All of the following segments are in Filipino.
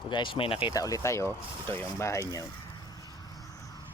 So guys, may nakita ulit tayo. Ito yung bahay niya.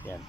Yan.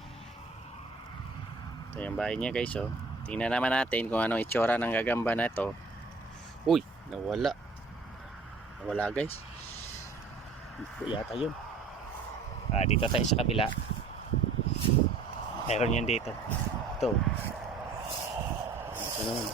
Ito yung bahay niya guys. Oh. Tingnan naman natin kung anong itsura ng gagamba na ito. Uy, nawala. Nawala guys. Ito yata yun. Dito tayo sa kabila. Meron yan dito. Ito. Ito naman.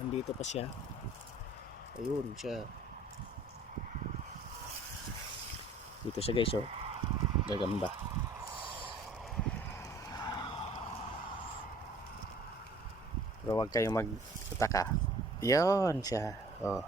Andito pa siya. Ayun siya. Dito siya guys, oh. Gagamba. Pero huwag kayong magtataka. Yun siya. Oh.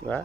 Diba?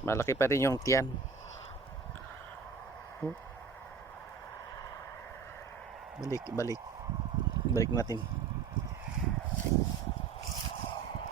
Malaki pa rin yung tiyan. Oh. Balik natin.